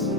salvação.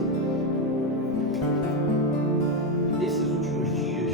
Nesses últimos dias,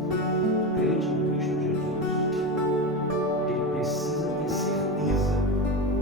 o crente em Cristo Jesus, ele precisa ter certeza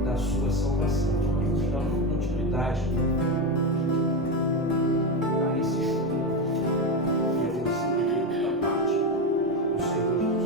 da sua salvação. Então, nós vamos dar continuidade a esse estudo, que é o ensinamento da parte do Senhor Jesus.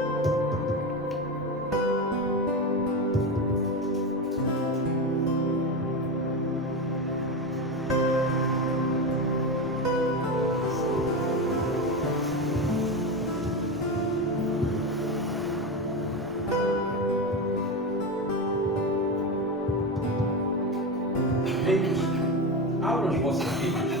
Abram as vossas Bíblias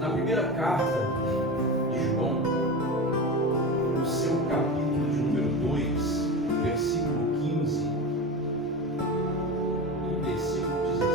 na primeira carta de João, no seu capítulo de número 2, versículo 15 e versículo 16.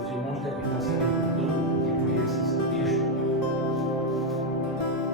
Os irmãos devem estar se perguntando, que conhecem esse texto,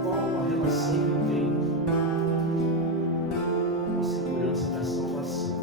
qual a relação que tem com a segurança da salvação.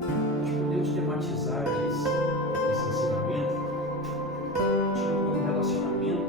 Nós podemos tematizar esse ensinamento de um relacionamento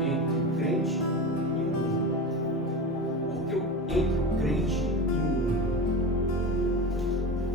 entre o crente e o mundo. Porque entre o crente e o mundo.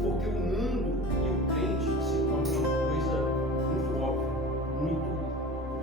Porque o mundo e o crente se tornam uma coisa muito óbvia, muito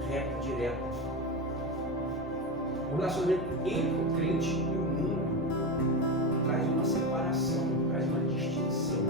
reta, direta. O relacionamento entre o crente e o mundo traz uma separação, traz uma distinção.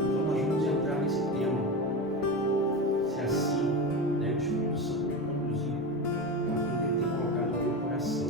Então nós vamos entrar nesse tema, se assim, né, o Espírito Santo nos conduzir com aquilo que ele tem colocado no meu coração.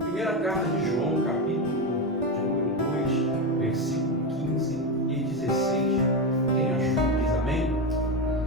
Primeira carta de João, capítulo de número 2, versículo 15 e 16. Quem achou, diz amém?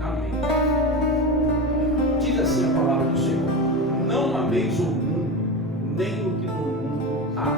Amém. Diz assim a palavra do Senhor: não ameis o mundo, nem o que no mundo há.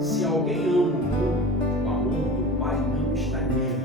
Se alguém ama o mundo, o amor do Pai não está nele.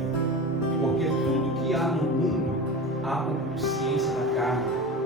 Porque tudo que há no mundo, há concupiscência da carne,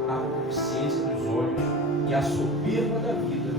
há concupiscência dos olhos, e a soberba da vida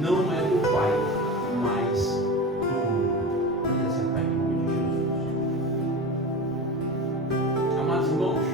não é do Pai, mas do mundo. Pode assentar em nome de Jesus. Amados irmãos,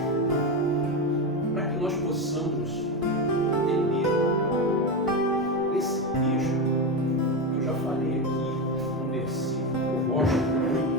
para que nós possamos entender esse texto, eu já falei aqui um versículo que eu gosto muito,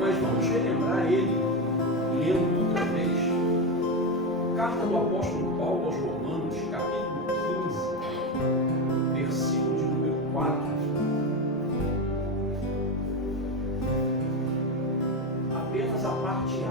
mas vamos relembrar ele lendo outra vez. Carta do apóstolo Paulo aos Romanos, capítulo 15, versículo de número 4. Apenas a parte A.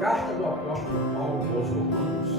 Carta do apóstolo Paulo aos Romanos,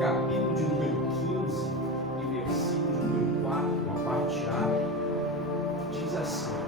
capítulo de número 15 e versículo de número 4, a parte A, diz assim.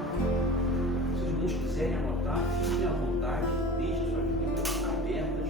Se os irmãos quiserem anotar, fiquem à vontade, deixem suas Bíblias abertas,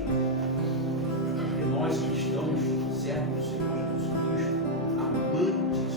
porque nós cristãos, servos do Senhor Jesus Cristo, amantes,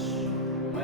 não é,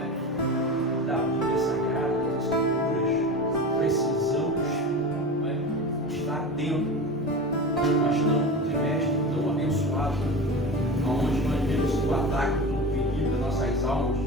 da Bíblia Sagrada, das Escrituras, precisamos, não é, estar dentro. Nós estamos num trimestre tão abençoado, onde nós vemos o ataque do perigo das nossas almas,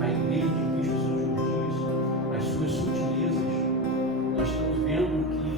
a igreja de Cristo nos últimos dias, as suas sutilezas. Nós estamos vendo que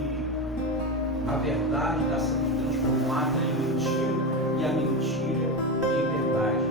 a verdade está sendo transformada em mentira e a mentira em verdade.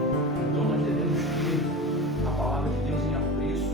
Então nós devemos ter a palavra de Deus em apreço,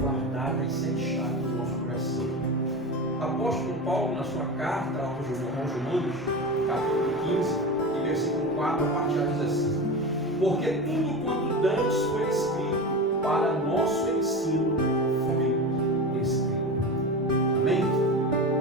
guardada as 7 chaves do nosso coração. Apóstolo Paulo, na sua carta aos Romanos, capítulo 15, e versículo 4, a parte A diz assim: porque tudo quanto dantes foi escrito para nosso ensino foi escrito. Amém?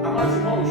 Amados irmãos,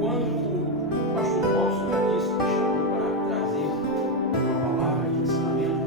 quando o pastor Paulo já disse, me chamou para trazer uma palavra de ensinamento,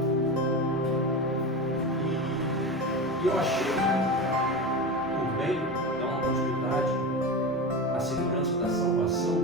e eu achei por bem dar uma continuidade à segurança da salvação,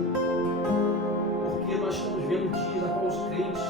porque nós estamos vendo dias a qual os crentes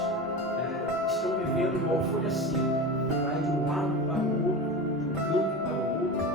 estão vivendo igual folha seca, vai de um lado para o outro, de um canto para o outro,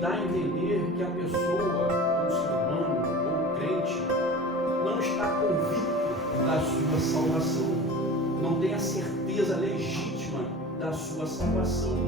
dá a entender que a pessoa, o ser humano ou o crente, não está convicto da sua salvação, não tem a certeza legítima da sua salvação,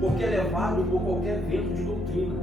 porque é levado por qualquer vento de doutrina,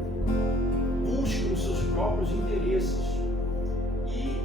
busca os seus próprios interesses. E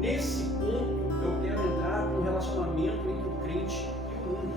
nesse ponto eu quero entrar no relacionamento entre o crente e o mundo.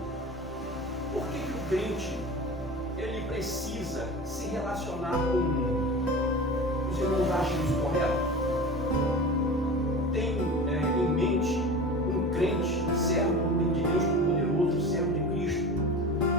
Por que o crente ele precisa se relacionar com o mundo? Os irmãos acham isso correto? Tem em mente um crente, servo de Deus Todo-Poderoso, servo de Cristo,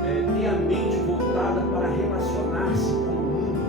tem a mente voltada para relacionar-se com o mundo.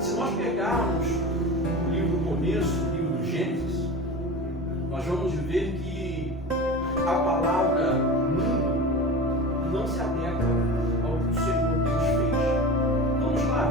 Se nós pegarmos o livro do começo, o livro do Gênesis, nós vamos ver que a palavra mundo não se adequa ao que o Senhor Deus fez. Vamos lá,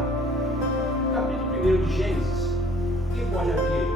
capítulo 1 de Gênesis. Quem pode abrir?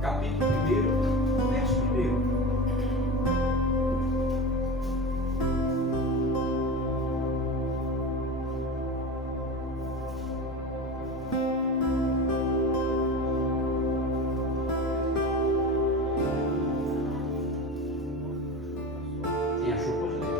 Capítulo 1, verso 1. Quem achou pode ler.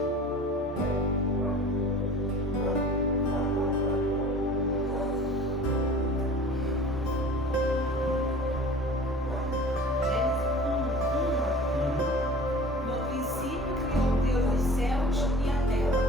No princípio criou Deus os céus e a terra.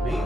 Amém?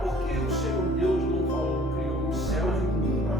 Por que o Senhor Deus não falou, criou os céus e o mundo?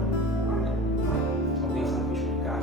Alguém sabe me explicar?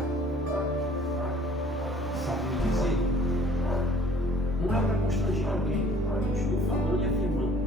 Sabe me dizer? Não é para constranger alguém. Eu estou falando e afirmando.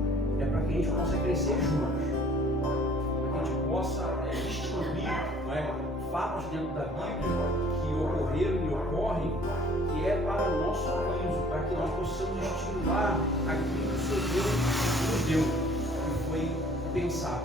É para que a gente possa crescer juntos. Para que a gente possa distinguir, não é, fatos dentro da Bíblia que ocorreram e ocorrem, que é para o nosso aviso, para que nós possamos estimular aquilo que o Senhor Deus nos deu, que foi pensar.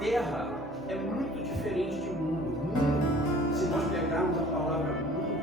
Terra é muito diferente de mundo. Mundo, se nós pegarmos a palavra mundo,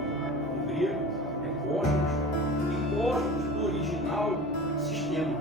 no grego, é cosmos, e cosmos no original, sistema.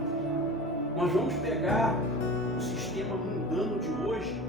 Nós vamos pegar o sistema mundano de hoje,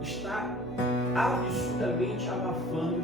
está absurdamente abafando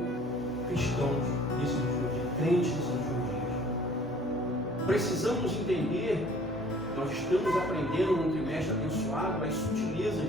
cristãos nesses últimos dias, crentes nesses últimos dias. Precisamos entender, nós estamos aprendendo num trimestre abençoado as sutilezas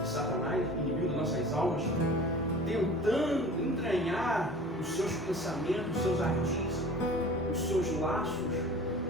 de Satanás, inimigo das nossas almas, tentando entranhar os seus pensamentos, os seus ardis, os seus laços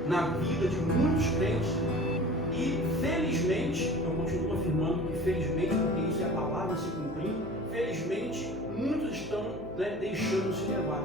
na vida de muitos crentes. E felizmente, eu continuo afirmando que felizmente, porque isso é a palavra se cumprindo, felizmente muitos estão deixando se levar.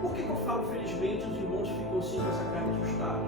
Por que eu falo felizmente? Os irmãos ficam assim com essa cara assustada.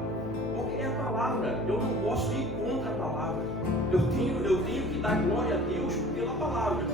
Porque é a palavra, eu não posso ir contra a palavra. Eu tenho que dar glória a Deus pela palavra.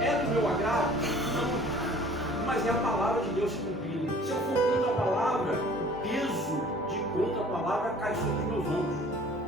É do meu agrado? Não. Mas é a palavra de Deus se cumprindo. Se eu for contra a palavra, o peso de contra a palavra cai sobre os meus ombros.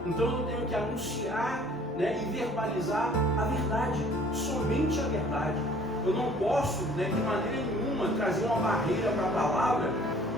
Então eu tenho que anunciar, e verbalizar a verdade, somente a verdade. Eu não posso, de maneira nenhuma, trazer uma barreira para a palavra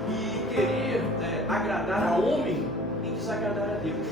e querer agradar a homem e desagradar a Deus.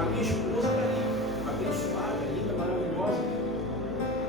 A minha esposa está ali, abençoada, linda, maravilhosa,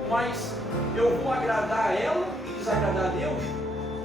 mas eu vou agradar a ela e desagradar a Deus?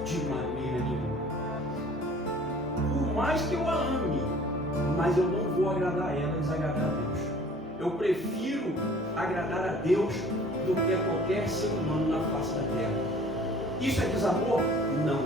De maneira nenhuma. Por mais que eu a ame, mas eu não vou agradar a ela e desagradar a Deus. Eu prefiro agradar a Deus do que a qualquer ser humano na face da terra. Isso é desamor? Não.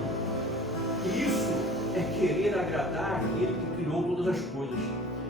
Isso é querer agradar aquele que criou todas as coisas.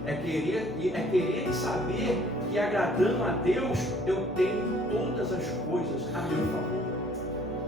É querer saber que agradando a Deus eu tenho todas as coisas a meu favor.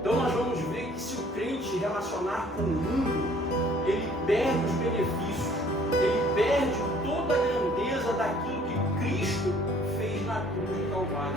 Então nós vamos ver que se o crente relacionar com o mundo, ele perde os benefícios, ele perde toda a grandeza daquilo que Cristo fez na cruz do Calvário,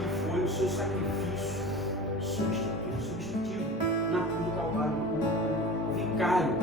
que foi o seu sacrifício substitutivo na cruz do Calvário, o vicário.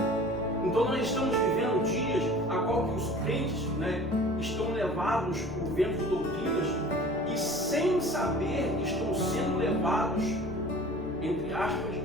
Então nós estamos vivendo dias a qual que os crentes estão levados por vento de doutrinas e sem saber estão sendo levados, entre aspas,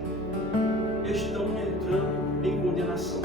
estão entrando em condenação.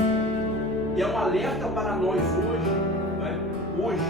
E é um alerta para nós hoje, né? Hoje,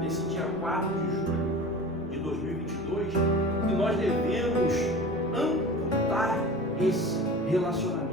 nesse dia 4 de julho de 2022, que nós devemos amputar esse relacionamento.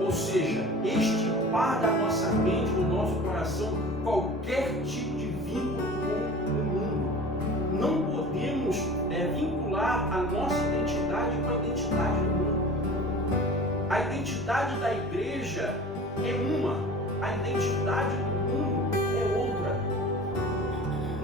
Ou seja, extirpar da nossa mente, do nosso coração, qualquer tipo de vínculo com o mundo. Não podemos vincular a nossa identidade com a identidade do mundo. A identidade da igreja é uma, a identidade do mundo é outra.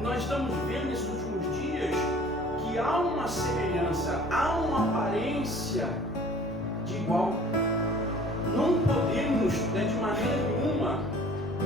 Nós estamos vendo nesses últimos dias que há uma semelhança, há uma aparência de igual. Não podemos, de maneira nenhuma,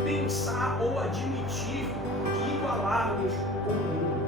pensar ou admitir que igualarmos com o mundo.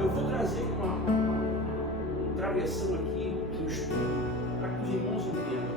Eu vou trazer uma travessão aqui no estudo para que os irmãos entendam.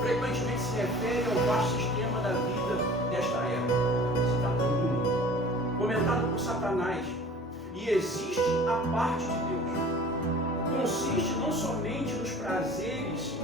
Frequentemente se refere ao vasto sistema da vida desta época, se tratando do mundo, comentado por Satanás, e existe a parte de Deus. Consiste não somente nos prazeres,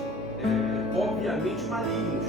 obviamente malignos,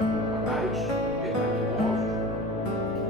morais, pecaminosos,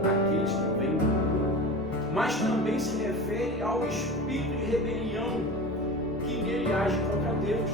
aqueles que vêm do mundo, mas também se refere ao espírito de rebelião que nele age contra Deus,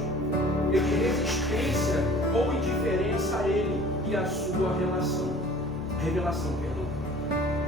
e de resistência ou indiferença a ele e a sua revelação.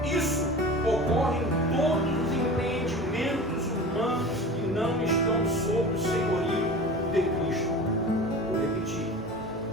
Isso ocorre em todos os empreendimentos humanos que não estão sob o senhorio de Cristo. Vou repetir.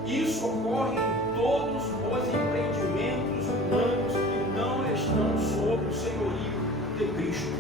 Isso ocorre em todos os empreendimentos humanos que não estão sob o senhorio de Cristo.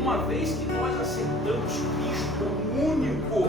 Uma vez que nós aceitamos Cristo como único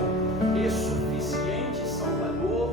e suficiente Salvador,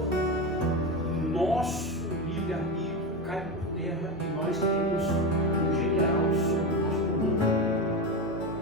nosso livre-arbítrio cai por terra e nós temos um general sobre o nosso mundo.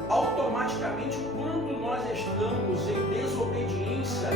Automaticamente, quando nós estamos em desobediência,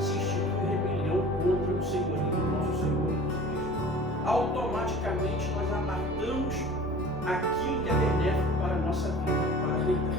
se institui rebelião contra o senhorio do nosso Senhor Jesus Cristo. Automaticamente nós apartamos aquilo que é benéfico para a nossa vida, para a Cristo.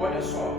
Olha só,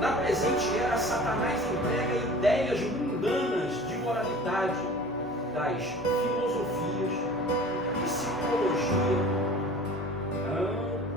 na presente era, Satanás emprega ideias mundanas de moralidade, das filosofias, psicologia,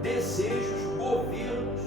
desejos, governos,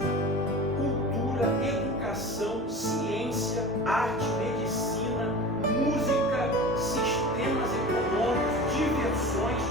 cultura, educação, ciência, arte, medicina, música, sistemas econômicos, diversões,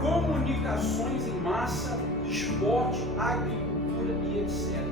comunicações em massa, esporte, agricultura e etc.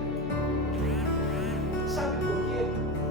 Sabe por quê?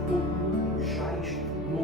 O mundo jaz no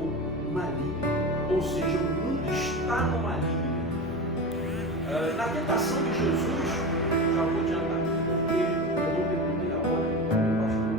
maligno, ou seja, o mundo está no maligno. Na tentação de Jesus, já vou adiantar aqui, porque eu não perguntei a hora do pastor,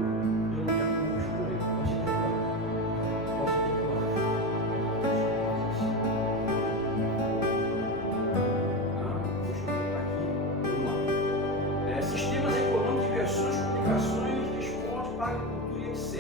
eu não quero que o pastor ele pode ter agora. Posso ter agora. Vamos lá. Sistemas econômicos, diversões, comunicações, de esporte, agricultura e etc.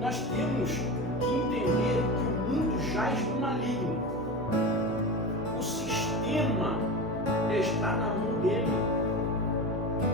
Nós temos que entender que o mundo jaz no maligno. O sistema está na mão dele.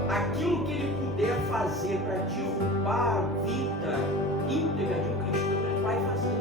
Aquilo que ele puder fazer para derrubar a vida íntegra de um cristão, ele vai fazer.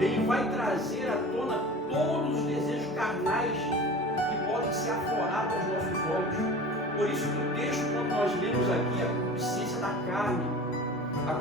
Ele vai trazer à tona todos os desejos carnais que podem se aflorar aos nossos olhos. Por isso que o texto, quando nós lemos aqui, a concupiscência da carne, a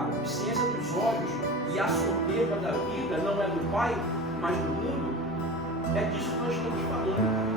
concupiscência dos olhos e a soberba da vida não é do Pai, mas do mundo, é disso que nós estamos falando.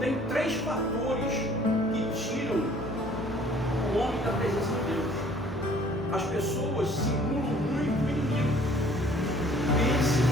Tem 3 fatores que tiram o homem da presença de Deus. As pessoas simulam muito o inimigo. Pensem,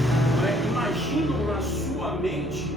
imaginam na sua mente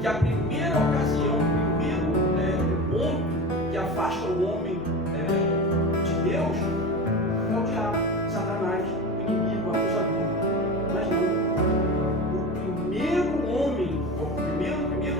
que a primeira ocasião, o primeiro ponto que afasta o homem de Deus é o diabo, Satanás, o inimigo, o acusador. Mas não.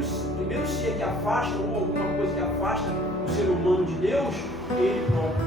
O primeiro ser que afasta, ou alguma coisa que afasta o ser humano de Deus, ele próprio,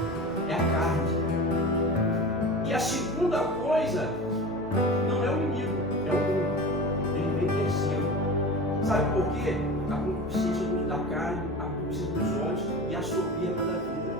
é a carne. E a segunda coisa não é o inimigo, é o mundo. Ele vem terceiro. Sabe por quê? A concupiscência da carne, a concupiscência dos olhos e a soberba da vida.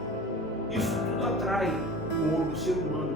trai o ouro do ser humano.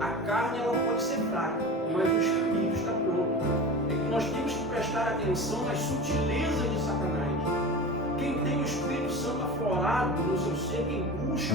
A carne ela pode ser fraca, mas o espírito está pronto. É que nós temos que prestar atenção nas sutilezas de Satanás. Quem tem o Espírito Santo aflorado no seu ser, quem busca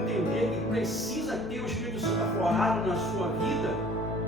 entender que precisa ter o Espírito Santo aflorado na sua vida,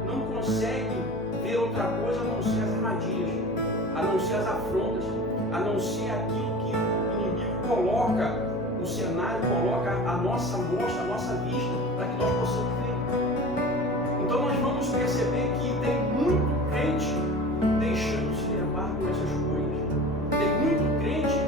não consegue ver outra coisa a não ser as armadilhas, a não ser as afrontas, a não ser aquilo que o inimigo coloca no cenário, coloca a nossa mostra, a nossa vista, para que nós possamos ver. Então nós vamos perceber que tem muito crente deixando se levar por essas coisas. Tem muito crente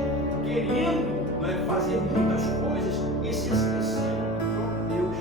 querendo fazer muitas coisas e se esquecendo do próprio Deus,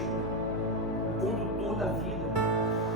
o condutor da vida,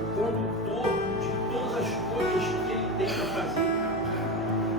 o condutor de todas as coisas que Ele tem para fazer.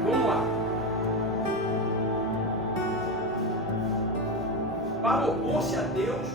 Vamos lá. Para opor-se a Deus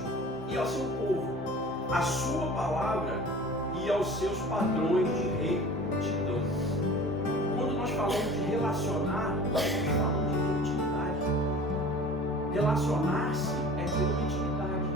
e ao seu povo, à sua palavra e aos seus padrões de retidão. Quando nós falamos de relacionar, nós falamos de intimidade. Relacionar-se é ter uma intimidade.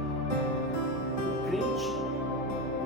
O crente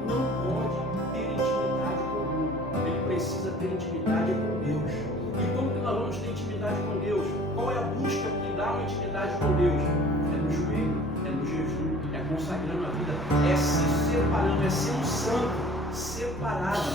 não pode ter intimidade com o mundo. Ele precisa ter intimidade com Deus. E como que nós vamos ter intimidade com Deus? Qual é a busca que dá uma intimidade com Deus? É no joelho, é no jejum, é consagrando a vida, é se separando, é ser um santo separado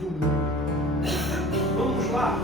do mundo. Vamos lá.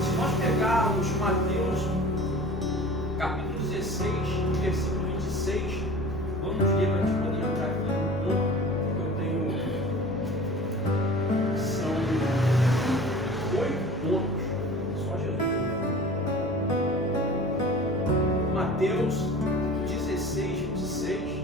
Se nós pegarmos Mateus capítulo 16, versículo 26, vamos ler para a gente poder entrar aqui no ponto que eu tenho. São 8 pontos, só Jesus. Mateus 16, 26.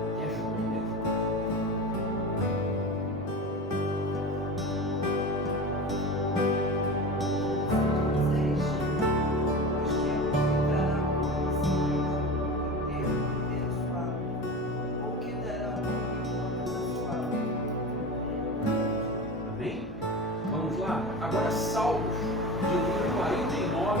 Agora, Salmos, de número 49,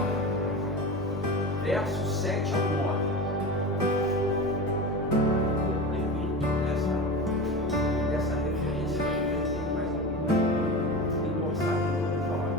versos 7 ao 9. Devido dessa referência, eu tenho mais algum endossar que eu vou falar.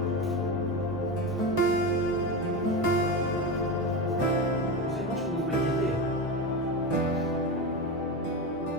Os irmãos vão entender?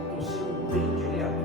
Estou sendo bem direto.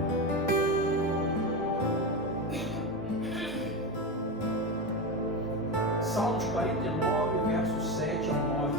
Salmos 49, versos 7 ao 9.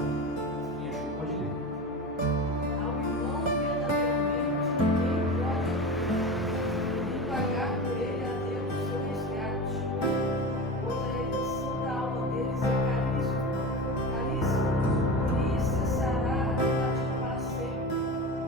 E acho que pode ler. Ao irmão verdadeiramente ninguém pode pagar por ele a Deus o seu resgate, pois a redenção da alma deles é caríssima, por isso cessará a tentativa para sempre,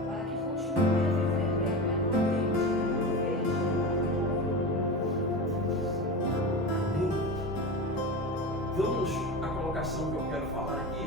para que continue a viver perpetuamente e não veja. Vamos à colocação que eu quero falar aqui.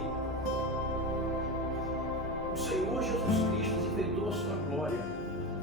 O Senhor Jesus Cristo enfrentou a sua glória,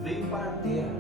veio para a terra,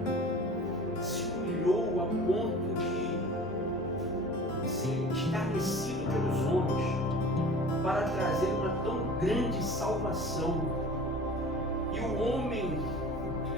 se humilhou a ponto de ser escarnecido pelos homens para trazer uma tão grande salvação. E o homem,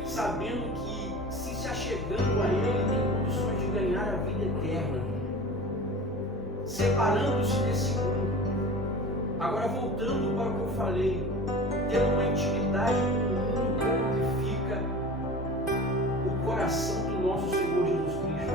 sabendo que se achegando a Ele tem condições de ganhar a vida eterna, separando-se desse mundo. Agora, voltando para o que eu falei, ter uma intimidade com o mundo glorifica o coração do nosso Senhor Jesus Cristo.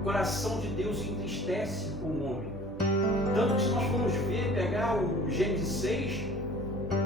O coração de Deus se entristece com o homem. Tanto que, se nós formos ver, pegar o Gênesis 6,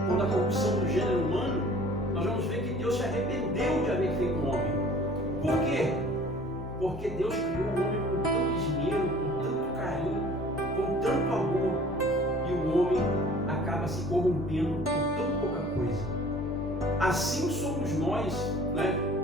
quando a corrupção do gênero humano, nós vamos ver que Deus se arrependeu de haver feito o homem. Por quê? Porque Deus criou o homem com tanto esmero, com tanto carinho, com tanto amor, e o homem acaba se corrompendo por tão pouca coisa. Assim somos nós,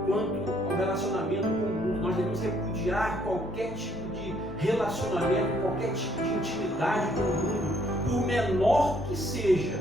quanto ao relacionamento com o mundo. Nós devemos repudiar qualquer tipo de relacionamento, qualquer tipo de intimidade com o mundo, por menor que seja,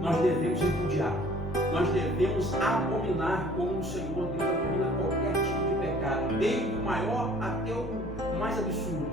nós devemos repudiar. Nós devemos abominar como o Senhor Deus abomina qualquer tipo de pecado, desde o maior até o mais absurdo.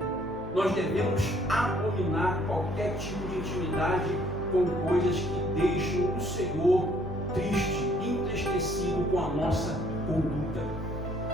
Nós devemos abominar qualquer tipo de intimidade com coisas que deixam o Senhor triste, entristecido com a nossa conduta.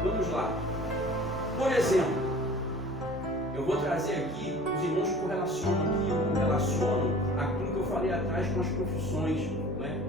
Vamos lá. Por exemplo, eu vou trazer aqui, os irmãos correlacionam aquilo que eu falei atrás com as profissões, né?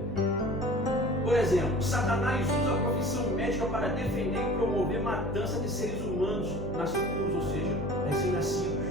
Por exemplo, Satanás usa a profissão médica para defender e promover matança de seres humanos nascidos, ou seja, recém-nascidos.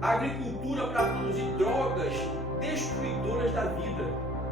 A agricultura para produzir drogas destruidoras da vida,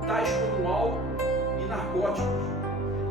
tais como álcool e narcóticos.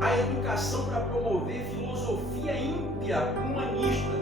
A educação para promover filosofia ímpia, humanista.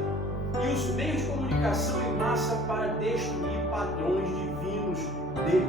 E os meios de comunicação em massa para destruir padrões divinos de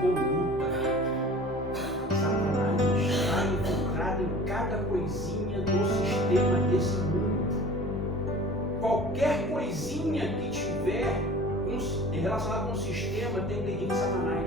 conduta. Satanás está infiltrado em cada coisinha do sistema desse mundo. Qualquer coisinha que tiver relacionada com o sistema tem dedinho de Satanás.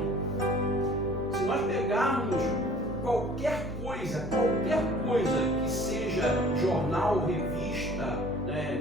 Se nós pegarmos qualquer coisa que seja jornal, revista,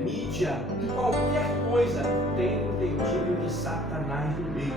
mídia, qualquer coisa tem um dedinho de Satanás no meio.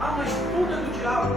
Ah, mas tudo é do diabo.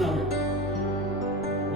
Não,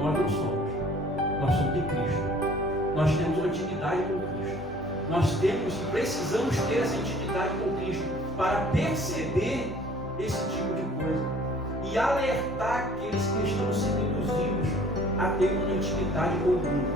nós não somos. Nós somos de Cristo. Nós temos uma intimidade com Cristo. Nós precisamos ter essa intimidade com Cristo para perceber esse tipo de coisa e alertar aqueles que estão sendo induzidos a ter uma intimidade com o mundo.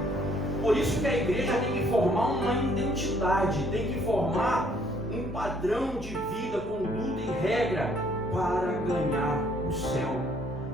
Por isso que a igreja tem que formar uma identidade, tem que formar um padrão de vida, conduta e regra para ganhar o céu.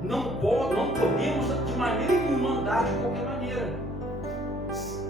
Não podemos de maneira nenhuma andar de qualquer maneira.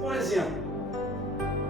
Por exemplo,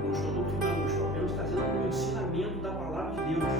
não estou doutrinando, estou apenas trazendo um ensinamento da palavra de Deus,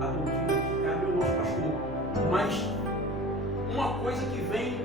a doutrina que cabe ao nosso pastor. Mas uma coisa que vem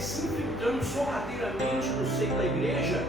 se infiltrando sorrateiramente no seio da igreja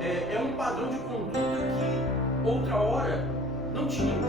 é um padrão de conduta que outra hora não tínhamos.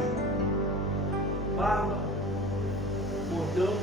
Barba, bordão,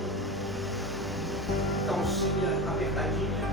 calcinha apertadinha,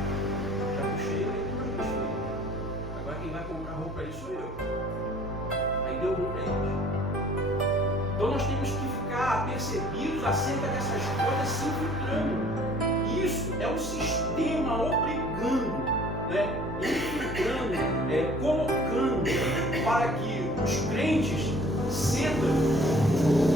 já puxei, agora quem vai comprar roupa aí sou eu. Aí deu ruim pra eles. Então nós temos que ficar apercebidos acerca dessas coisas se infiltrando. Isso é o sistema obrigando, infiltrando, colocando para que os crentes cedam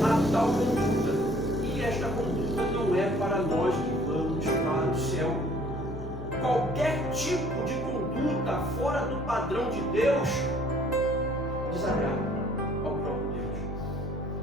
a tal conduta. E esta conduta não é para nós que vamos para o céu. Qualquer tipo de conduta fora do padrão de Deus desagrada ao próprio Deus.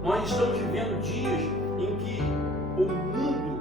Nós estamos vivendo dias em que o mundo,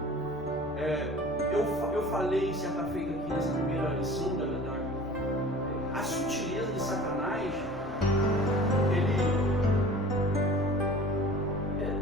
eu falei certa feita aqui nessa primeira lição a sutileza de Satanás, ele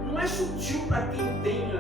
não é sutil para quem tem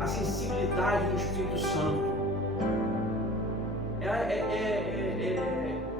a sensibilidade do Espírito Santo.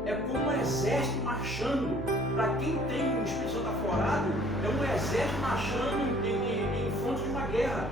É como um exército marchando. Para quem tem o Espírito Santo aflorado, é um exército marchando em fronte de uma guerra.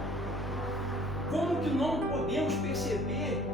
Como que não podemos perceber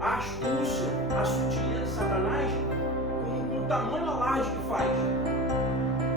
a astúcia, a sutileza de Satanás com o tamanho alarde que faz?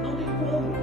Não tem como.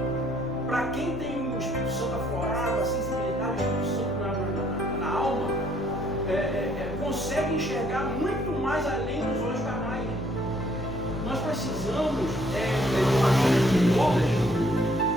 Para quem tem o Espírito Santo aflorado, a sensibilidade do Espírito Santo na alma, consegue enxergar muito mais além dos olhos carnais. Nós precisamos, de todas,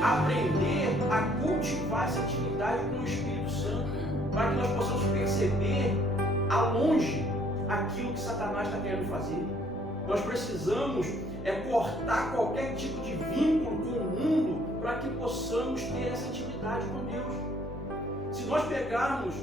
aprender a cultivar essa intimidade com o Espírito Santo, para que nós possamos perceber a longe aquilo que Satanás está querendo fazer. Nós precisamos cortar qualquer tipo de vínculo com o mundo para que possamos ter essa intimidade com Deus. Se nós pegarmos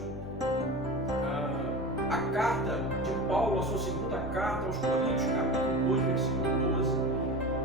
a carta de Paulo, a sua segunda carta aos Coríntios, capítulo 2, versículo 12,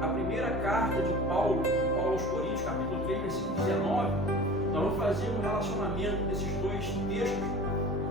a primeira carta de Paulo aos Coríntios, capítulo 3, versículo 19, nós vamos fazer um relacionamento desses dois textos.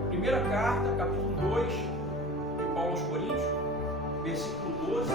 Primeira carta, capítulo 2, de Paulo aos Coríntios, versículo 12,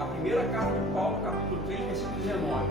A primeira carta de Paulo, capítulo 3, versículo 19.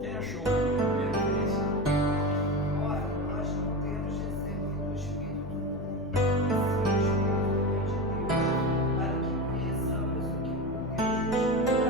Quem achou a primeira referência? Ora, nós não temos recebido o Espírito do mundo, mas o Espírito vem de Deus, para que conheçamos o que por Deus nos dá.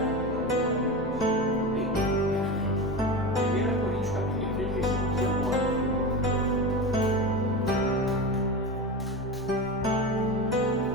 1 Coríntios capítulo 3, versículo 19.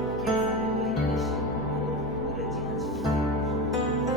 Que a sabedoria deste mundo é loucura diante de Deus.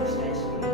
Está escrito: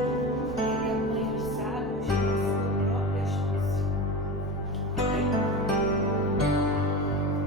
Ele apanha os sábios com a sua própria astúcia.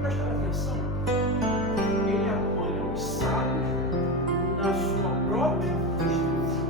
Presta atenção. Ele apanha os sábios na sua própria astúcia.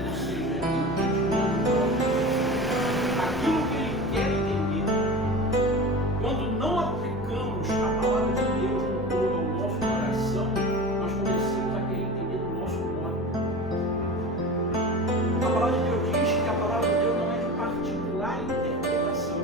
Ou seja, entendimento próprio. Aquilo que ele quer entender. Quando não aplicamos a palavra de Deus no todo ao nosso coração, nós começamos a querer entender do nosso modo. A palavra de Deus diz que a palavra de Deus não é de particular interpretação.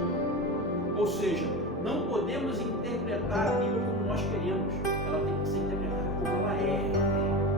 Ou seja, não podemos interpretar a Bíblia como nós queremos. Ela tem que ser interpretada como ela é,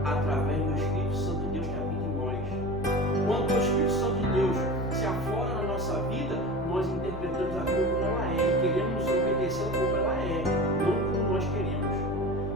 através do Espírito Santo de Deus que habita em nós. Quando o Espírito Santo de Deus se afora na nossa vida, nós interpretamos a Bíblia como ela é e queremos obedecer como ela é, não como nós queremos.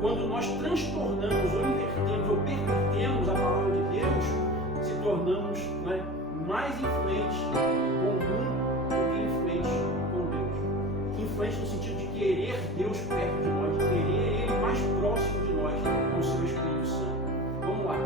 Quando nós transtornamos ou invertemos ou pervertemos a palavra de Deus, se tornamos, né, mais influentes com o mundo do que influentes com Deus. Influentes no sentido de querer Deus perto de nós, de querer Ele mais próximo de nós, com o seu Espírito Santo. Vamos lá.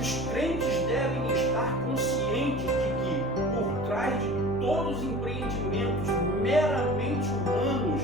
Os crentes devem estar conscientes de que, por trás de todos os empreendimentos meramente humanos,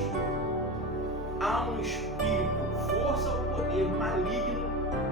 há um espírito, força ou poder maligno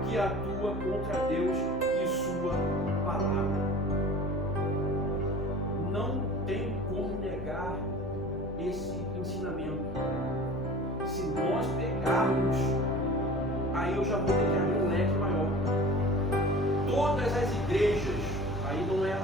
que atua contra Deus e sua palavra. Não tem como negar esse ensinamento. Se nós pegarmos, aí eu já vou ter que abrir um leque maior. Todas as igrejas, aí não é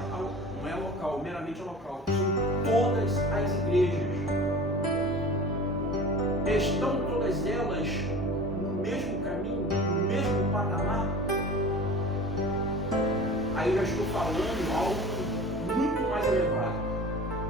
local, meramente local, são todas as igrejas. Estão todas elas no mesmo caminho, no mesmo patamar? Aí eu já estou falando algo muito mais elevado.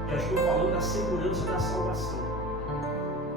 Já estou falando da segurança da salvação.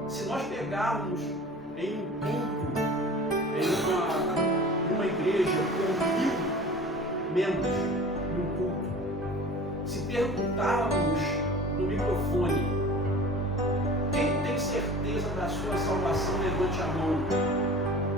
Se nós pegarmos em um culto, em uma igreja com 1000 membros num culto, se perguntarmos no microfone: quem tem certeza da sua salvação, levante a mão,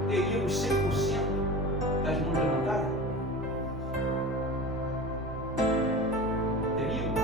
teríamos 100% das mãos levantadas? Teríamos?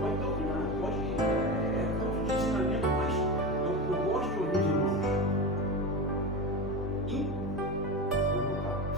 Pode opinar, pode. É culto de ensinamento, mas eu gosto de ouvir os irmãos.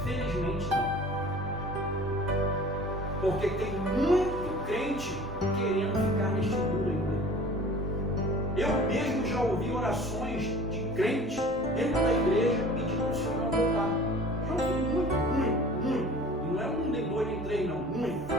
Infelizmente não. Porque tem muito crente querendo ficar neste mundo ainda. Eu mesmo já ouvi orações de crente dentro da igreja pedindo para o Senhor não voltar. Já ouvi muito. E não é um, nem dois, nem três, não. Muito.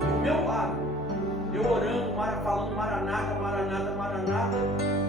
Do meu lado, eu orando, falando maranata,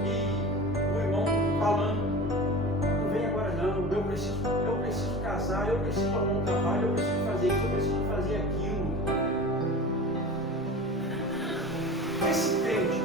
e o irmão falando: não vem agora não, eu preciso casar, eu preciso arrumar um trabalho, eu preciso fazer isso, eu preciso fazer aquilo. Esse crente,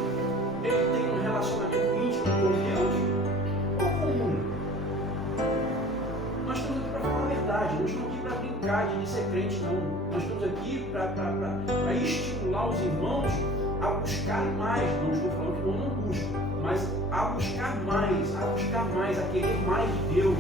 ele tem um relacionamento íntimo com Deus ou com o mundo? Nós estamos aqui para falar a verdade, não estamos aqui para brincar de ser crente, não. Nós estamos aqui para estimular os irmãos a buscar mais. Não estou falando que o irmão não busca, mas a buscar mais, a querer mais de Deus.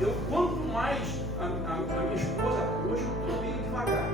Eu quanto mais a minha esposa, hoje eu estou meio devagar,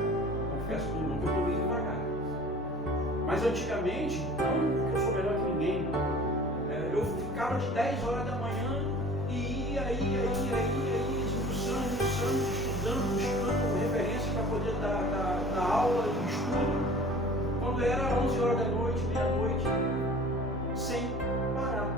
confesso para o irmão que eu estou meio devagar. Mas antigamente, não porque eu sou melhor que ninguém, eu ficava de 10 horas da manhã e ia, esmiuçando, estudando, estudando, buscando referência para poder dar aula e estudo. Quando era 11 horas da noite, meia-noite, sem parar.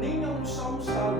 Nem almoçava.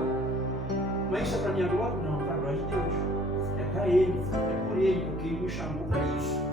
Mas isso é para minha glória? Não, para a glória de Deus. É para Ele, é por Ele, porque Ele me chamou para isso.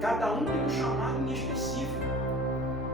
Cada um tem um chamado em específico.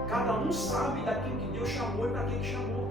Cada um sabe daquilo que Deus chamou e para quem Ele chamou.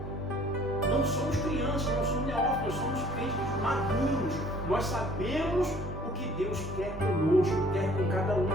Não somos crianças, não somos neófitos, nós somos crentes maduros. Nós sabemos o que Deus quer conosco, quer com cada um.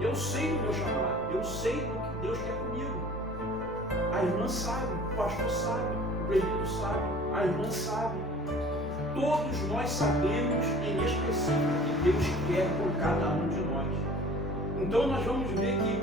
Eu sei do meu chamado, eu sei do que Deus quer comigo. A irmã sabe, o pastor sabe, o presbítero sabe, a irmã sabe. Todos nós sabemos em específico o que Deus quer com cada um de nós. Então nós vamos ver que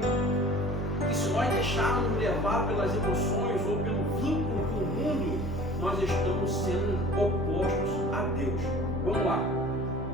se nós deixarmos levar pelas emoções ou pelo vínculo com o mundo, nós estamos sendo opostos a Deus. Vamos lá.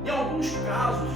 Em alguns casos,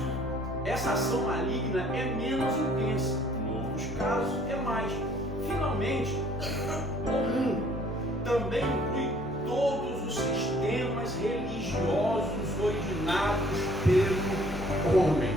essa ação maligna é menos intensa. Em outros casos, é mais. Finalmente, o mundo também inclui todos os sistemas religiosos originados pelo homem.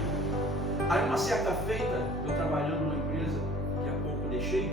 Aí, uma certa feita, eu trabalhando numa empresa que há pouco deixei,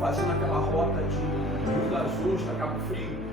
fazendo aquela rota de Rio das Ostras a Cabo Frio,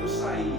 eu saí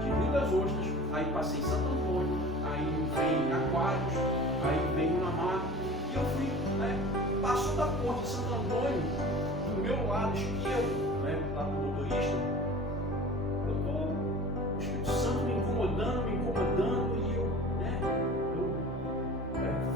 de Rio das Ostras, aí passei Santo Antônio, aí vem Aquários, aí vem Unamar, e eu fui, passou da ponte de Santo Antônio, do meu lado esquerdo, lá do motorista, eu estou, o Espírito Santo me incomodando, e eu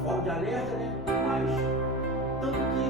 fora de alerta, mas tanto que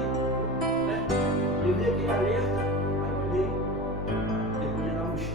levei aquele alerta, aí olhei, depois de dar uns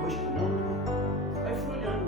2 quilômetros, aí fui olhando,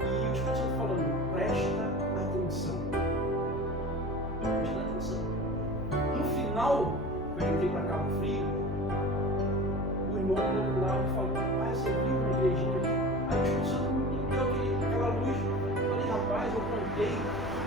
e o Espírito Santo falando, presta atenção. No final, eu entrei para Cabo Frio, o irmão do outro lado falou, você viu uma igrejinha? Aí o Espírito Santo me deu aquela luz. Eu falei, rapaz, eu contei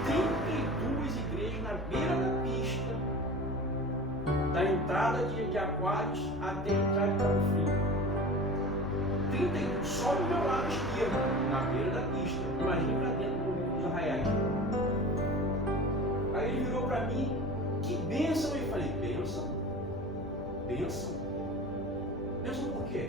32 igrejas na beira da pista, da entrada de Aquários até a entrada de Cabo Frio. 32, só do meu lado esquerdo, na beira da pista. Imagina para dentro dos arraiais. Aí ele virou para mim, que bênção! Eu falei, bênção? Bênção por quê?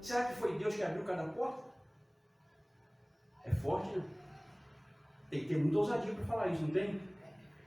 Será que foi Deus que abriu cada porta? É forte, né? Tem que ter muita ousadia para falar isso, não tem?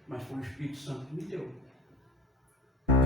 Mas foi o Espírito Santo que me deu.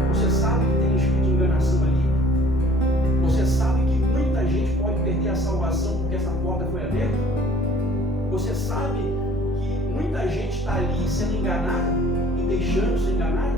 Você sabe que tem espírito de enganação ali? Você sabe que muita gente pode perder a salvação porque essa porta foi aberta? Você sabe que muita gente está ali sendo enganada e deixando-se enganar?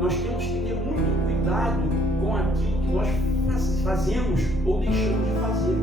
Nós temos que ter muito cuidado com aquilo que nós fazemos ou deixamos de fazer.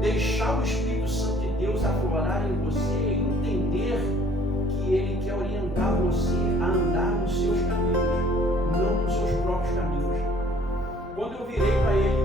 Deixar o Espírito Santo de Deus aflorar em você e entender que Ele quer orientar você a andar nos seus caminhos, não nos seus próprios caminhos. Quando eu virei para ele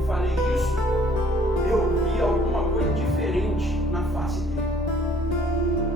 e falei isso, eu vi alguma coisa diferente na face dele.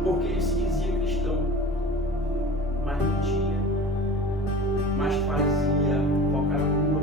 Porque ele se dizia cristão, mas mentia, mas fazia falcatrua,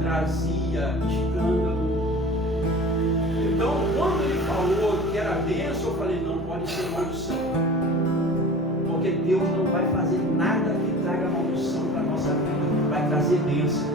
trazia escândalo. Então, quando ele falou que era bênção, eu falei, não pode ser maldição. Porque Deus não vai fazer nada que traga maldição para a nossa vida, vai trazer bênção.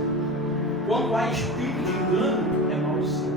Quando há espírito de engano, é maldição.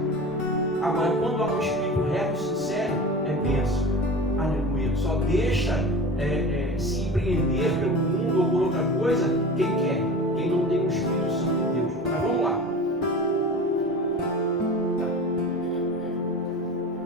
Agora, quando há um espírito reto e sincero, é bênção. Aleluia. Só deixa se empreender pelo mundo ou por outra coisa quem quer, quem não tem o Espírito Santo de Deus. Mas vamos lá.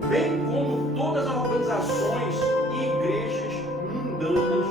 Bem como todas as organizações e igrejas mundanas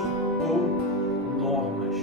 ou normas.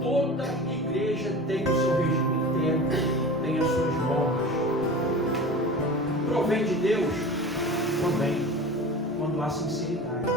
Toda igreja tem o seu regime interno, tem as suas normas. Provém de Deus? Provém, quando há sinceridade.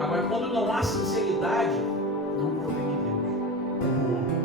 Agora, quando não há sinceridade, não provém de Deus, é do homem.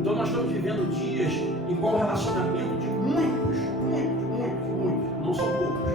Então nós estamos vivendo dias em qual o relacionamento de muitos, não são poucos,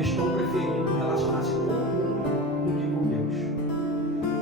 estão preferindo relacionar-se com o mundo do que com Deus.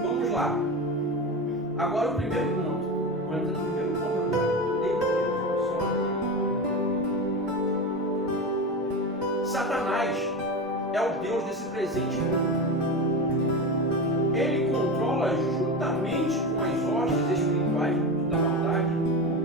Vamos lá. Agora o primeiro ponto. Vou entrar no primeiro ponto agora. Satanás é o Deus desse presente mundo. Ele controla juntamente com as hostes espirituais da maldade,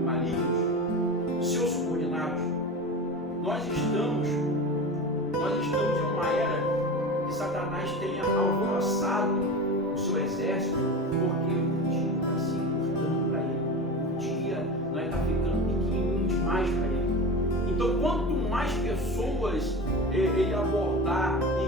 malignos, seus subordinados. Nós estamos em uma era que Satanás tenha alvoroçado o seu exército, porque o dia está se encurtando para ele. O dia está ficando pequenininho demais para ele. Então, quanto mais pessoas ele abordar e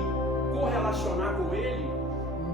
correlacionar com ele,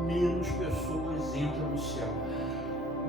menos pessoas entram no céu,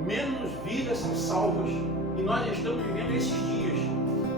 menos vidas são salvas. E nós estamos vivendo esses dias.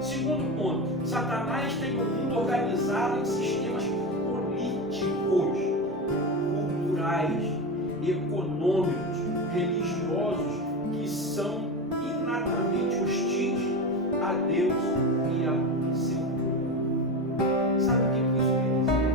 Segundo ponto, Satanás tem o mundo organizado em sistemas políticos, culturais, econômicos, religiosos, que são inatamente hostis a Deus e a seu povo. Sabe o que isso quer dizer?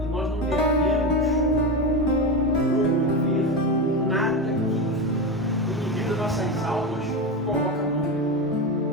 Que nós não devemos promover nada que o inimigo das nossas almas coloca a mão.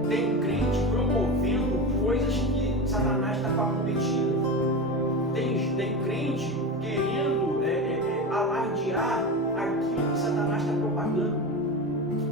Tem crente promovendo coisas que Satanás está com a mão metida. Tem crente querendo alardear aquilo que Satanás está propagando.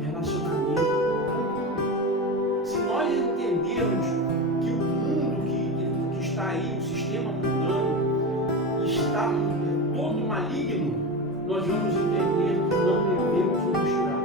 Relacionamento. Se nós entendermos que o mundo que está aí, o sistema mundano, está todo maligno, nós vamos entender que não devemos nos misturar,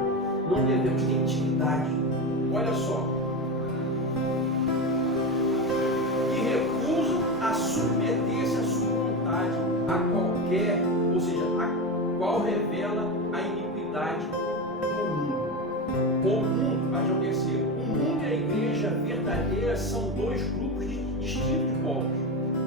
não devemos ter intimidade. Olha só. E recusam a submeter-se à sua vontade, a qualquer, ou seja, a qual revela a iniquidade do mundo. O mundo, mas é o terceiro, o mundo e a igreja verdadeira são dois grupos distintos de povos.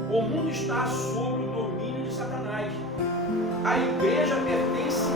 O mundo está sob o domínio de Satanás. A igreja pertence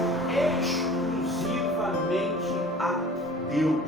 exclusivamente a Deus.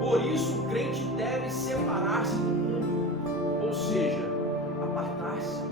Por isso, o crente deve separar-se do mundo, ou seja, apartar-se,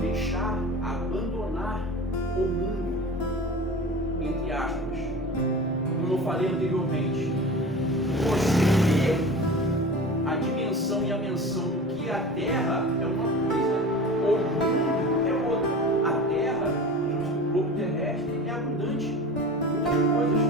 deixar, abandonar o mundo, entre aspas. Como eu falei anteriormente, você vê a dimensão e a menção do que a terra é uma coisa, o mundo é outra. A terra, o globo terrestre, é abundante, muitas coisas.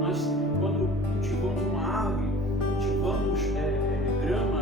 Nós quando cultivamos uma árvore, cultivamos grama,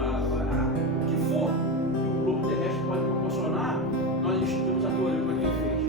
o que for que o globo terrestre pode proporcionar, nós estamos adorando a quem fez.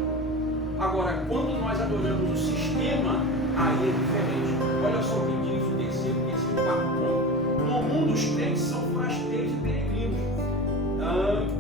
Agora, quando nós adoramos o sistema, aí é diferente. Olha só o que diz o terceiro e quarto ponto. No mundo, os crentes são forasteiros e peregrinos.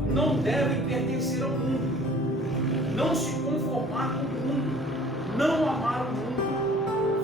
Não devem pertencer ao mundo. Não se conformar com o mundo. Não amar o mundo.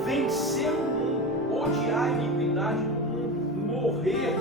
Vencer o mundo. Odiar a iniquidade do mundo. Morrer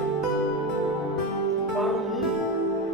para o mundo.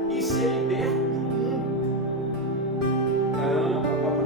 E ser libertos do mundo.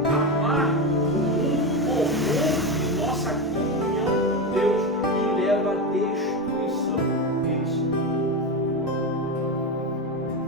Amar o mundo corrompe nossa comunhão com Deus e leva à destruição espiritual.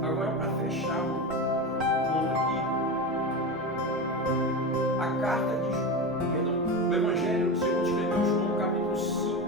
Agora, para fechar o ponto aqui, a carta de o Evangelho segundo escreveu João, capítulo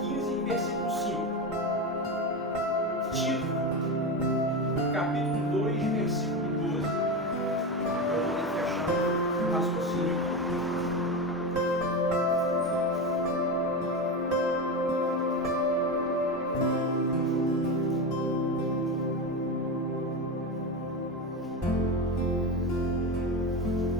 15, versículo 5.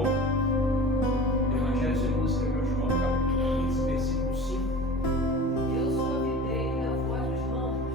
João, Evangelho segundo escreveu João, capítulo 15, versículo 5. Eu sou a videira e a voz dos ramos.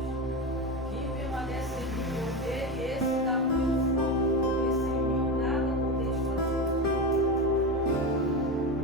Quem permanece em mim e eu nele, esse dá muito fruto, porque sem mim nada podeis fazer.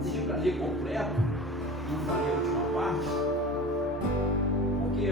Pedi para ler completo, não falei a última parte, porque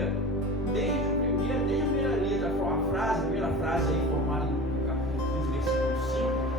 desde a primeira letra, a primeira frase aí formada no capítulo 15, versículo 5,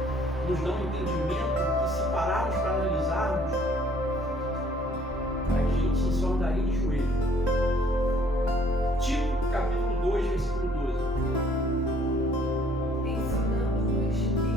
nos dá um entendimento que, se pararmos para analisarmos, a gente só andaria de joelho. Tito, capítulo 2, versículo 12. Ensinando-nos que,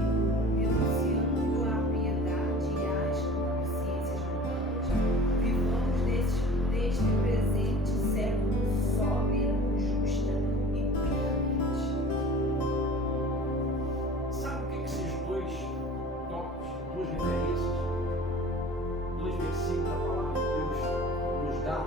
renunciando à piedade e às consciências mundanas, vivamos neste presente século sóbria, justa e piamente. Sabe o que esses dois tópicos, duas referências, dois versículos da palavra de Deus nos dá?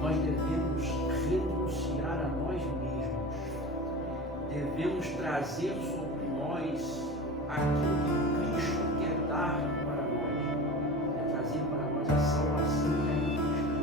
Nós devemos renunciar a nós mesmos, devemos trazer sobre nós aquilo que Cristo quer dar para nós, trazer para nós a salvação que é em Cristo.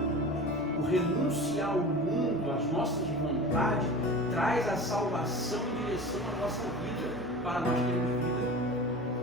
O renunciar ao mundo, às nossas vontades, traz a salvação em direção à nossa vida, para nós termos vida.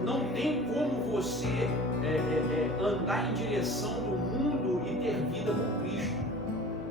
Não tem como você andar em direção do mundo e ter vida com Cristo.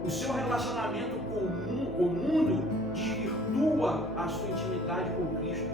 O seu relacionamento com o mundo desvirtua a sua intimidade com Cristo.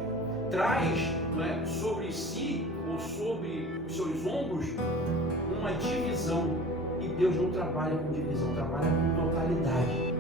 Traz, não é, sobre si ou sobre os seus ombros uma divisão. E Deus não trabalha com divisão, trabalha com totalidade.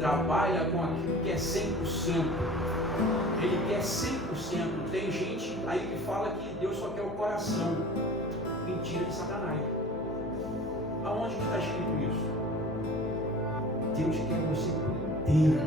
Trabalha com aquilo que é 100%. Ele quer 100%. Tem gente aí que fala que Deus só quer o coração. Mentira de Satanás. Aonde que está escrito isso? Deus quer você por inteiro.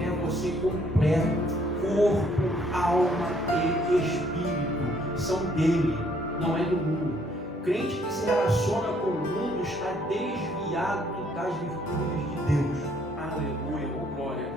Quer você completo. Corpo, alma e espírito. São dele, não é do mundo. Crente que se relaciona com o mundo está desviado das virtudes de Deus. Aleluia, oh glória.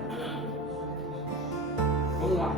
Vamos lá.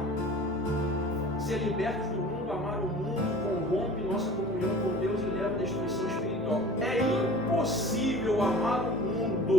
Ser libertos do mundo, amar o mundo, corrompe nossa comunhão com Deus e leva à destruição espiritual. É impossível amar o mundo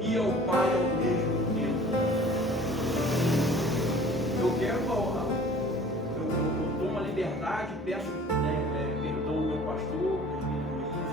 e ao Pai ao mesmo tempo. Eu tomo a liberdade, peço perdão ao meu pastor,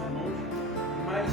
irmãos, mas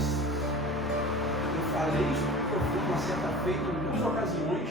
eu falei isso porque eu fui uma certa feita em 2 ocasiões,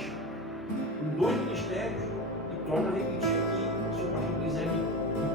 em 2 ministérios, e torno a repetir aqui. Se o pastor quiser me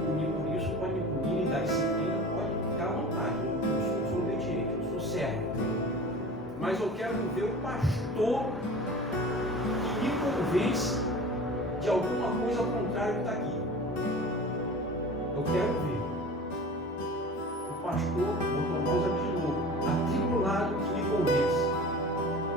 punir por isso, pode me punir, me dar disciplina, pode ficar à vontade. Eu sou obediente, eu sou servo. Mas eu quero ver o pastor que me convence de alguma coisa ao contrário que está aqui. Eu quero ver o pastor, doutor Rosa de novo, atribulado, que me convence.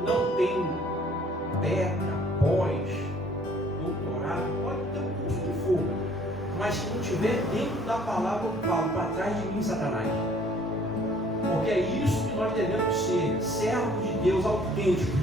Não tem beca, pós, doutorado, pode ter o curso que for, mas se não estiver dentro da palavra, eu falo, para trás de mim, Satanás. Porque é isso que nós devemos ser, servos de Deus autênticos,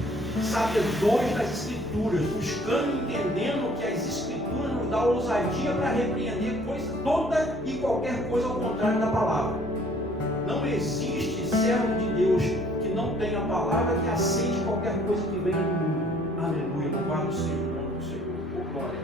sabedores das Escrituras, buscando e entendendo que as Escrituras nos dão ousadia para repreender toda e qualquer coisa ao contrário da palavra. Não existe servo de Deus que não tenha a palavra, que aceite qualquer coisa que venha do mundo. Aleluia, louvado seja o nome do Senhor, por glória.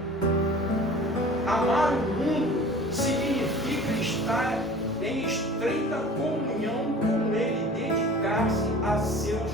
Amar o mundo significa estar em estreita comunhão com Ele, dedicar-se a seus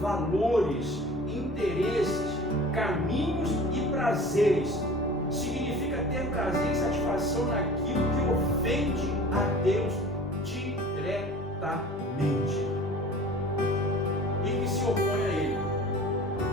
valores, interesses, caminhos e prazeres. Significa ter prazer e satisfação naquilo que ofende a Deus diretamente e que se opõe a Ele.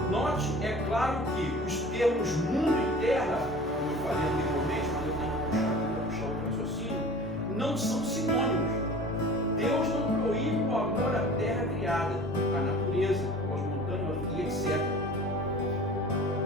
Note, é claro que os termos mundo e terra, como eu falei anteriormente, mas eu tenho que puxar o raciocínio, não são sinônimos. Deus não proíbe o amor à terra criada, à natureza, aos montanhas e etc.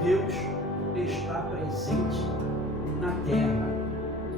Deus está presente na terra,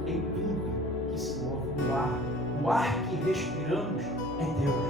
em tudo que se move no ar. O ar que respiramos é Deus.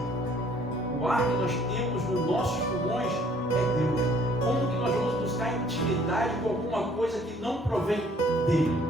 O ar que nós temos nos nossos pulmões é Deus. Como que nós vamos buscar intimidade com alguma coisa que não provém dele?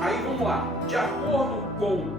Aí vamos lá. De acordo com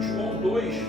João 2,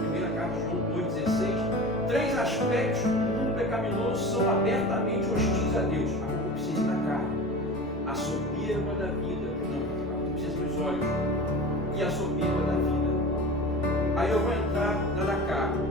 primeira carta de João 2,16, 3 aspectos do mundo pecaminoso são abertamente hostis a Deus: a concupiscência da carne, a soberba da vida, a concupiscência dos olhos e a soberba da vida. Aí eu vou entrar na da carne,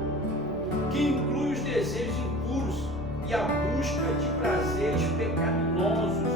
que inclui os desejos impuros e a busca de prazeres pecaminosos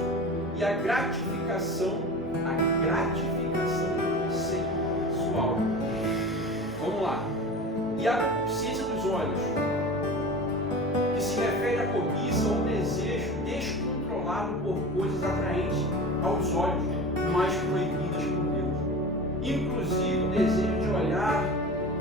e a gratificação sexual. Vamos lá. E a concupiscência dos olhos, que se refere à cobiça ou desejo descontrolado por coisas atraentes aos olhos, mas proibidas por Deus. Inclusive o desejo de olhar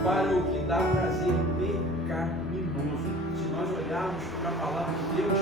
para o que dá prazer pecaminoso. Se nós olharmos para a palavra de Deus,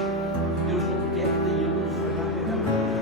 Deus não quer que tenhamos olhar pecaminoso.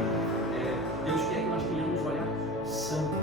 Deus quer que nós tenhamos olhar santo.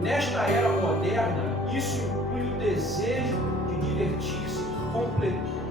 Nesta era moderna, isso inclui o desejo de divertir-se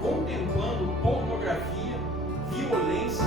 contemplando pornografia, violência,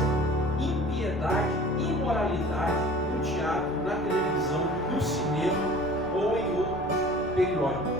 impiedade, imoralidade no teatro, na televisão, no cinema ou em outros periódicos.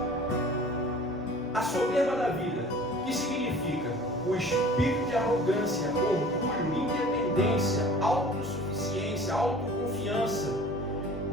A soberba da vida, que significa o espírito de arrogância, orgulho, independência, autossuficiência, autoconfiança,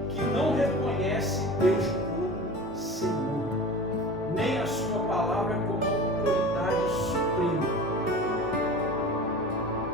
que não reconhece Deus como Senhor, nem a sua palavra como autoridade suprema.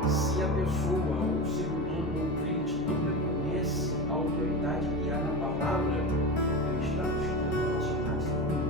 Se a pessoa, ou o ser humano, ou o crente não reconhece a autoridade que há na palavra, ele está buscando relacionar-se com ele.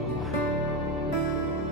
Vamos lá.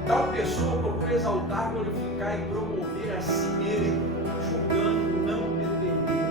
Tal pessoa procura exaltar, glorificar e promover a si mesmo, julgando não depender dele.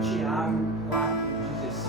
Tiago 4,16.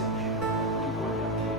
Enquanto aqui.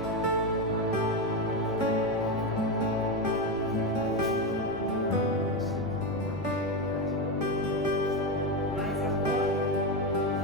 Mas agora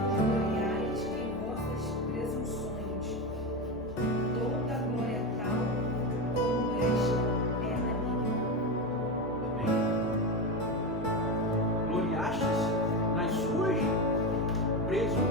vos gloriais em vossas presunções. Toda glória tal como esta é da minha. Gloriastes nas suas presunções,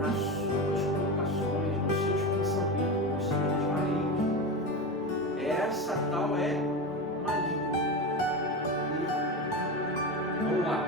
nas suas colocações, nos seus pensamentos, nos seus desvarios. Essa tal é maligna. Vamos lá.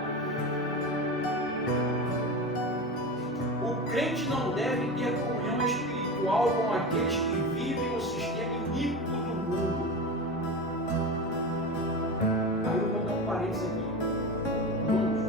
O crente não deve ter comunhão espiritual com aqueles que vivem o sistema iníquo do mundo. Aí eu vou dar um parênteses aqui. Irmãos,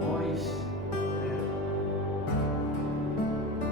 nós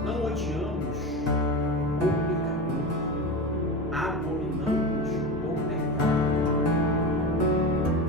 não odiamos o pecador, abominamos o pecado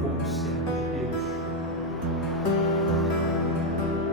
como servos de Deus.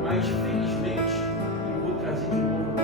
Mas felizmente, e vou trazer de novo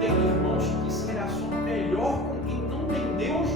tem irmãos que se relacionam melhor com quem não tem Deus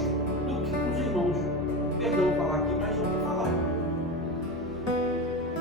do que com os irmãos. Perdão falar aqui, mas eu vou falar.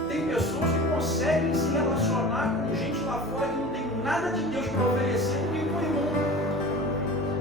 Tem pessoas que conseguem se relacionar com gente lá fora que não tem nada de Deus para oferecer do que com o irmão.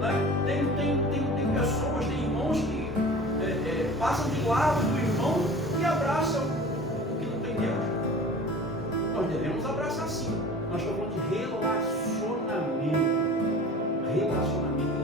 Né? Tem pessoas, tem irmãos que passam de lado do irmão e abraçam o que não tem Deus. Nós devemos abraçar sim. Nós estamos falando de relacionamento,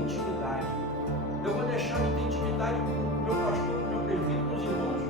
intimidade. Eu vou deixar de ter intimidade com o meu pastor, com o meu presbítero, com os irmãos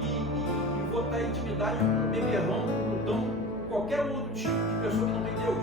e vou ter intimidade com o beberrão, com o glutão, com qualquer outro tipo de pessoa que não tem Deus.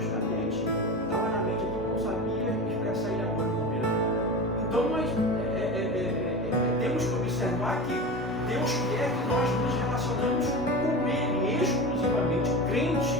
Justamente. Estava na mente aqui, não sabia expressar ele agora no momento. Então nós temos que observar que Deus quer que nós nos relacionemos com Ele exclusivamente. O crente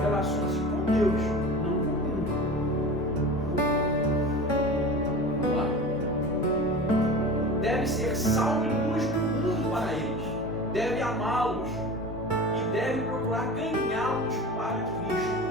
relaciona-se com Deus, não com o mundo. Vamos lá. Deve ser sal e luz do mundo para eles. Deve amá-los e deve procurar ganhá-los para Cristo.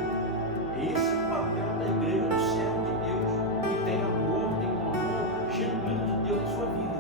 Esse é o papel da igreja do servo de Deus, que tem amor, tem um amor genuíno de Deus na sua vida.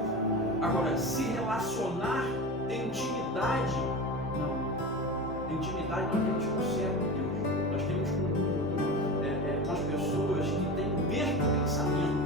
Agora, se relacionar, ter intimidade, não. Ter intimidade nós temos com o servo de Deus. Nós temos com as pessoas que têm o mesmo pensamento.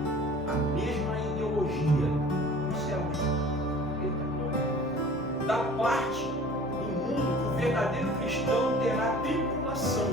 verdadeiro cristão terá tribulação,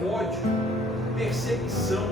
ódio, perseguição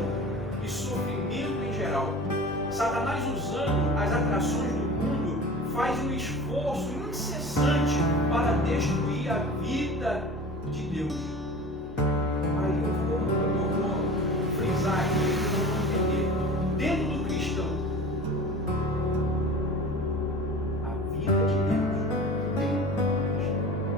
e sofrimento em geral. Satanás, usando as atrações do mundo, faz um esforço incessante para destruir a vida de Deus. Aí eu vou frisar aqui, para entender. Dentro do cristão, a vida de Deus dentro do cristão.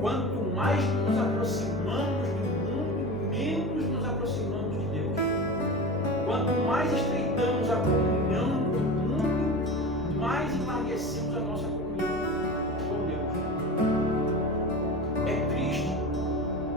Quanto mais nos aproximamos do mundo, menos nos aproximamos de Deus. Quanto mais estreitamos a comunhão do mundo, mais emagrecemos a nossa comunhão com Deus. É triste,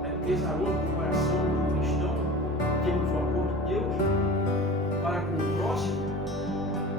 é pesaroso no coração do cristão termos o amor de Deus para com o próximo,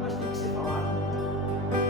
mas tem que ser falado.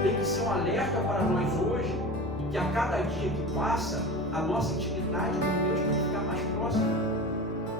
Tem que ser um alerta para nós hoje, que a cada dia que passa, a nossa intimidade com Deus tem que ficar mais próxima.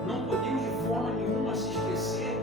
Não podemos de forma nenhuma se esquecer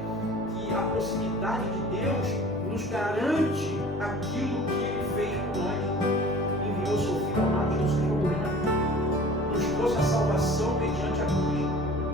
que a proximidade de Deus nos garante aquilo que Ele fez por nós. Enviou seu Filho amado Jesus Cristo morrer na cruz. Nos trouxe a salvação mediante a cruz.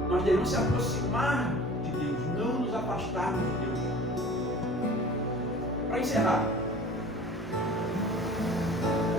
Nós devemos se aproximar de Deus, não nos afastarmos de Deus. Para encerrar,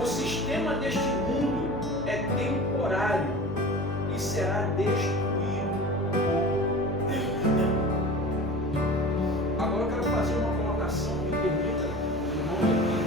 o sistema deste mundo é temporário e será destruído. Agora eu quero fazer uma colocação que permita, irmãos, aqui.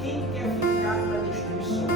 Quem quer ficar na destruição?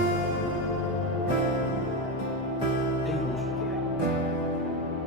Tem irmãos que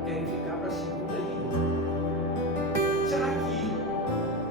querem ficar para a segunda linha. Será que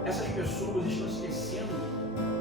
essas pessoas estão esquecendo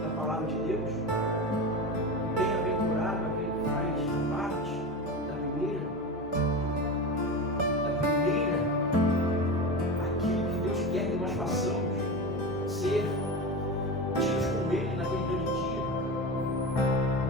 da palavra de Deus? Bem-aventurado aquele que faz parte da primeira, aquilo que Deus quer que nós façamos, ser tidos com Ele naquele grande dia.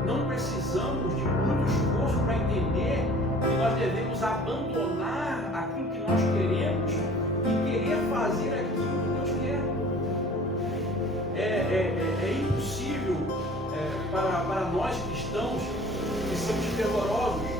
Não precisamos de muito esforço para entender que nós devemos abandonar aquilo que nós queremos e querer fazer aquilo que Deus quer. É impossível para nós cristãos que somos fervorosos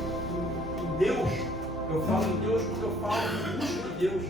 em Deus. Eu falo em Deus porque eu falo em busca de Deus.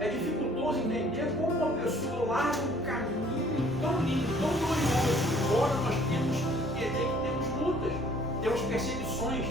É dificultoso entender como uma pessoa larga um caminho tão lindo, tão glorioso. Embora nós temos que entender que temos lutas, temos perseguições,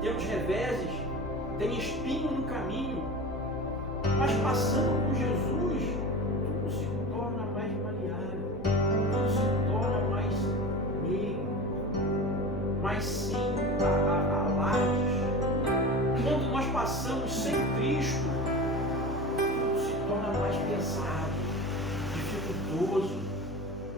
temos reveses, tem espinho no caminho, mas passando por Jesus, tudo se torna mais maleável, tudo se torna mais meio, mais simples, alardes. Quando nós passamos sem Cristo, tudo se torna mais pesado, dificultoso.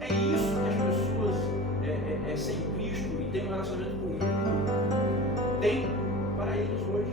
É isso que as pessoas sem Cristo e têm um relacionamento com Ele tem para eles hoje.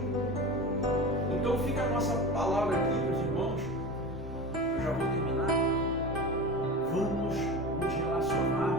Então fica a nossa palavra aqui, meus irmãos. Eu já vou terminar. Vamos nos relacionar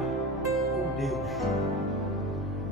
com Deus.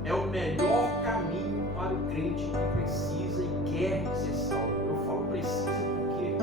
É o melhor caminho para o crente que precisa e quer ser salvo. Eu falo precisa porque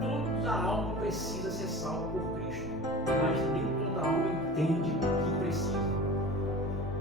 toda alma precisa ser salva por Cristo, mas nem toda alma entende que precisa.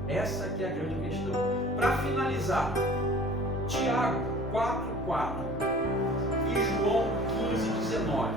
Essa que é a grande questão. Para finalizar, Tiago 4:4 e João 15:19.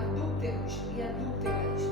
Adúlteros e adúlteras,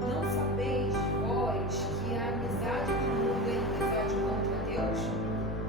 não sabeis vós que a amizade do mundo é inimizade contra Deus?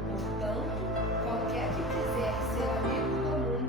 Portanto, qualquer que quiser ser amigo do mundo,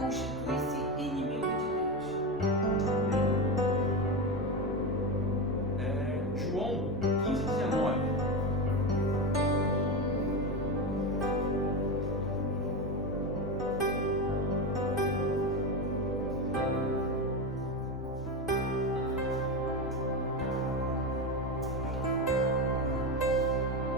constitui-se inimigo de Deus. João 15:19.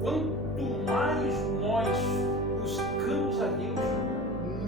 Quanto mais nós buscamos a Deus,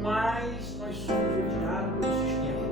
mais nós somos odiados pelo sistema.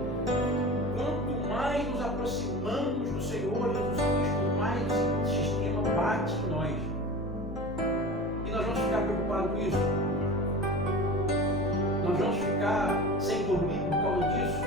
Quanto mais nos aproximamos do Senhor Jesus Cristo, mais o sistema bate em nós. E nós vamos ficar preocupados com isso? Nós vamos ficar sem dormir por causa disso?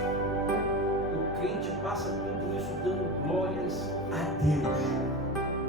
O crente passa tudo isso dando glórias a Deus.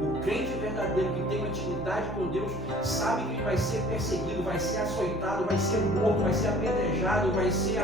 O crente verdadeiro que tem uma intimidade com Deus sabe que ele vai ser perseguido, vai ser açoitado, vai ser morto, vai ser apedrejado, vai ser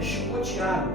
chicoteado,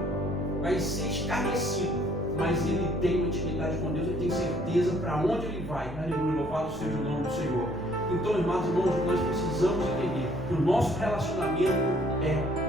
vai ser escarnecido. Mas ele tem uma intimidade com Deus, ele tem certeza para onde ele vai. Aleluia, louvado seja o nome do Senhor. Então, irmãos, nós precisamos entender que o nosso relacionamento é